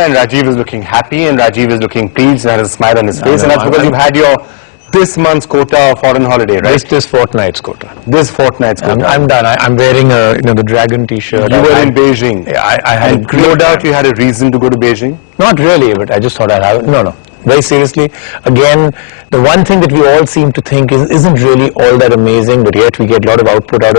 And Rajiv is looking happy, and Rajiv is looking pleased, and has a smile on his face, and that's because you've had your this month's quota foreign holiday, right? This fortnight's quota. This fortnight's quota. I'm done. I'm wearing the dragon T-shirt. You were in Beijing. Yeah, I had. And no doubt you had a reason to go to Beijing. Not really, but I just thought I'd have it. No. Very seriously, again, the one thing that we all seem to think isn't really all that amazing, but yet we get a lot of output out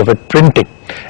of it, printing,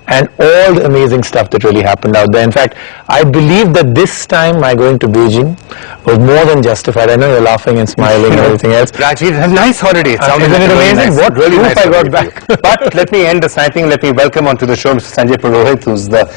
and all the amazing stuff that really happened out there. In fact, I believe that this time my going to Beijing was more than justified. I know you're laughing and smiling and everything else. Rajiv, a nice holiday. Isn't it amazing? Nice. What really proof nice I got back. But let me end the sniping. Let me welcome onto the show Mr. Sanjay Purohit, who's the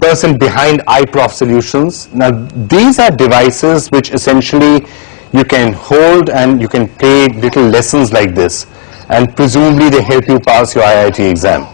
person behind iProf Solutions. Now, these are devices which essentially you can hold and you can play little lessons like this, and presumably they help you pass your IIT exam.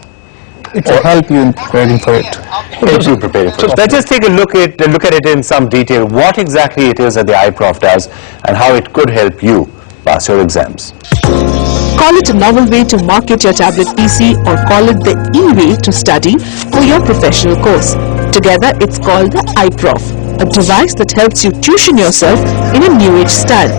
It will help you in preparing for it. Help you preparing for it. Let's just take a look at it in some detail. What exactly it is that the iProf does, and how it could help you pass your exams. Call it a novel way to market your tablet PC, or call it the e-way to study for your professional course. Together, it's called the iProf, a device that helps you tuition yourself in a new age style.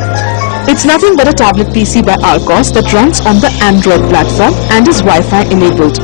It's nothing but a tablet PC by Arcos that runs on the Android platform and is Wi-Fi enabled.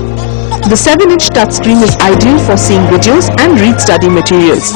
The 7-inch touchscreen is ideal for seeing videos and read study materials.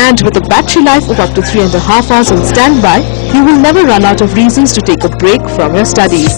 And with a battery life of up to 3.5 hours on standby, you will never run out of reasons to take a break from your studies.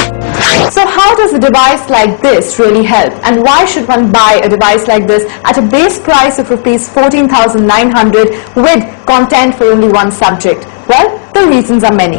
So how does a device like this really help, and why should one buy a device like this at a base price of Rs 14,900 with content for only one subject? Well, the reasons are many.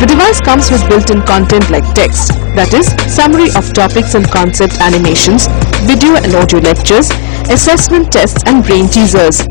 The device comes with built-in content like text, that is, summary of topics and concept animations, video and audio lectures, assessment tests and brain teasers.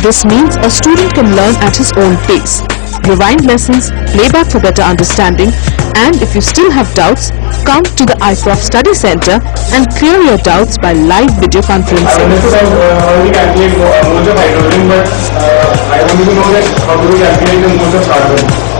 This means a student can learn at his own pace, rewind lessons, playback for better understanding, and if you still have doubts, come to the iProf Study Center and clear your doubts by live video conferencing. I calculate moles of hydrogen, but I want to know that how do we calculate the moles of carbon?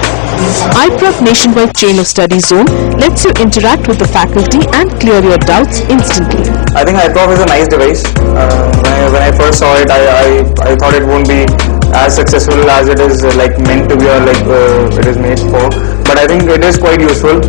iProf Nationwide Chain of Study Zone lets you interact with the faculty and clear your doubts instantly. I think iProf is a nice device. When I first saw it, I thought it won't be as successful as it is meant to be, or it is made for. But I think it is quite useful.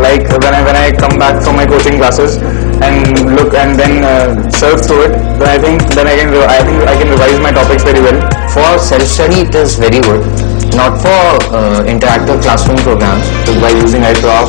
Like when I come back from my coaching classes and look and then surf through it, then I think I can revise my topics very well. For self-study, it is very good. Not for interactive classroom programs. So by using iProf,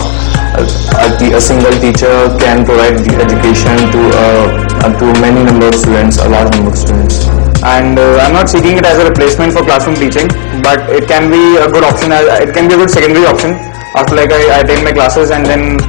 a single teacher can provide the education to many number of students, a large number of students. And I'm not seeking it as a replacement for classroom teaching, but it can be a good option. It can be a good secondary option after I attend my classes and then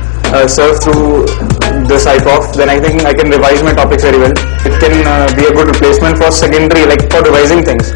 surf through this iProf. Then I think I can revise my topics very well. It can be a good replacement for secondary, like for revising things.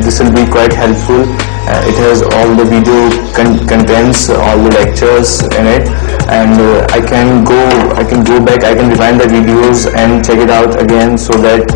This will be quite helpful. It has all the video contents, all the lectures in it, and I can go back, I can rewind the videos and check it out again, so that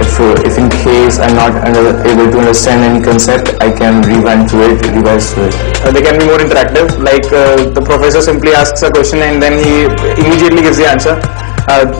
if in case I'm not able to understand any concept, I can rewind to it, revise to it. They can be more interactive, like the professor simply asks a question and then he immediately gives the answer.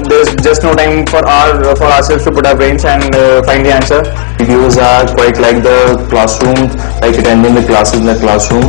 There's just no time for ourselves to put our brains and find the answer. Videos are quite like the classroom, like attending the classes in the classroom,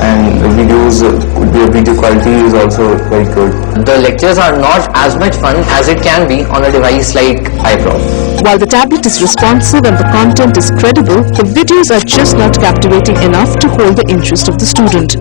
and the video quality is also quite good. The lectures are not as much fun as it can be on a device like iProf. While the tablet is responsive and the content is credible, the videos are just not captivating enough to hold the interest of the student.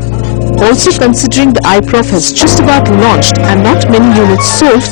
Also, considering the iProf has just about launched and not many units sold,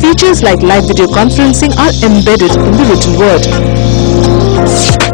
features like live video conferencing are embedded in the written word.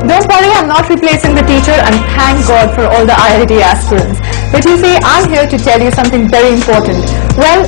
Don't worry, I'm not replacing the teacher, and thank God for all the IIT aspirants. But you see, I'm here to tell you something very important. Well,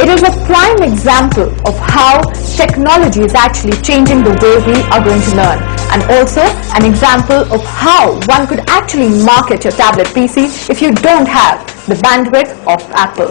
it is a prime example of how technology is actually changing the way we are going to learn, and also an example of how one could actually market your tablet PC if you don't have the bandwidth of Apple.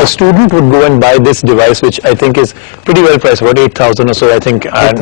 A student would go and buy this device, which I think is pretty well priced, about 8,000 or so. I think at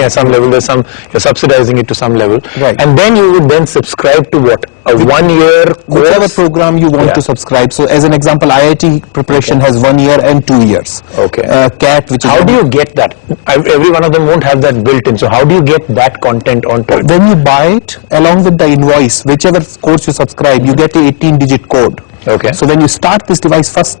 some level you're subsidizing it to some level, right? And then you would then subscribe to what, a 1-year course? Whichever program you want to subscribe. So as an example, IIT preparation has 1 year and 2 years. Okay. CAT, which is how do you get that? Every one of them won't have that built in. So how do you get that content? content onto it. When you buy it, along with the invoice, whichever course you subscribe, you get a 18-digit code. Okay. So when you start this device first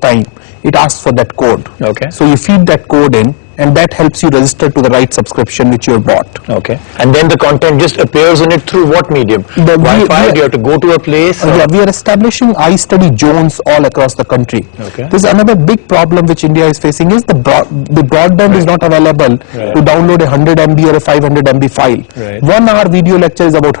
time, it asks for that code. Okay. So you feed that code in, and that helps you register to the right subscription which you have bought. Okay. And then the content just appears in it through what medium? The- Wi-Fi? Do you have to go to a place? or- Yeah, we are establishing iStudy zones all across the country. Okay. There's another big problem which India is facing is the broadband is not available to download a 100 MB or a 500 MB file. Right. 1 hour video lecture is about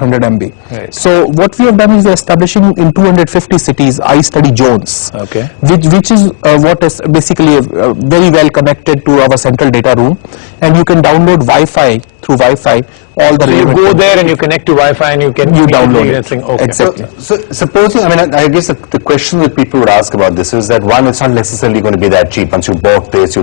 100 MB. Right. So what we have done is we are establishing in 250 cities iStudy zones. Okay. Which is what is basically very well connected to our central data room, and you can download Wi-Fi through Wi-Fi all the So you relevant go there and you connect to Wi-Fi and you can download immediately it. think, okay. Exactly. So supposing, I mean, I guess the question that people would ask about this is that, one, it's not necessarily going to be that cheap. Once you bought this, you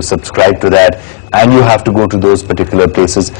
subscribe to that, and you have to go to those particular places.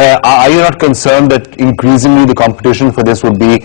Are you not concerned that increasingly the competition for this would be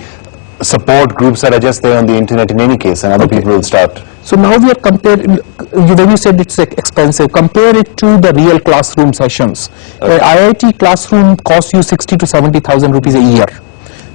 support groups that are just there on the internet in any case, and other people will start? So now we are comparing, when you said it's expensive, compare it to the real classroom sessions. IIT classroom costs you 60 to 70,000 rupees a year.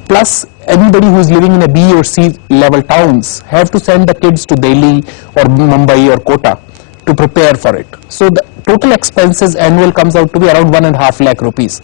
Plus, anybody who is living in a B or C level towns have to send the kids to Delhi or Mumbai or Kota to prepare for it. So the total expenses annual comes out to be around 1.5 lakh rupees.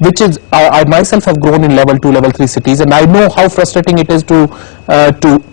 Which is, I myself have grown in level 2, level 3 cities, and I know how frustrating it is to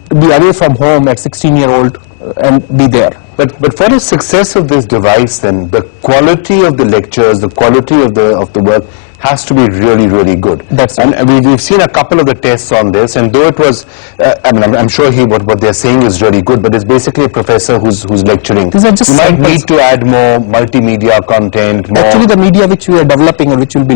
be away from home at 16-year-old and be there. But for the success of this device, then the quality of the lectures, the quality of the work has to be really, really good. That's and we've seen a couple of the tests on this, and though it was, I mean, I'm sure what they're saying is really good, but it's basically a professor who's lecturing. These are just you might samples. need to add more multimedia content, more. Actually, the media which we are developing and which will be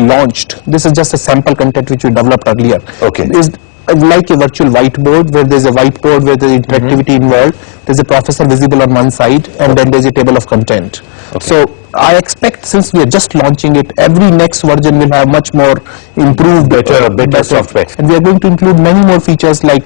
launched, this is just a sample content which we developed earlier. Okay. Is like a virtual whiteboard, where there's a whiteboard where there's interactivity involved, there's a professor visible on one side, and then there's a table of content. So I expect, since we are just launching it, every next version will have much more improved, better software. And we are going to include many more features like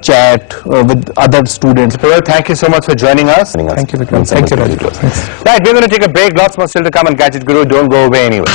chat with other students. Well, thank you so much for joining us. Thank you, Vikram. Thank you, Raju. Thanks. Right, we're going to take a break. Lots more still to come on Gadget Guru. Don't go away anywhere.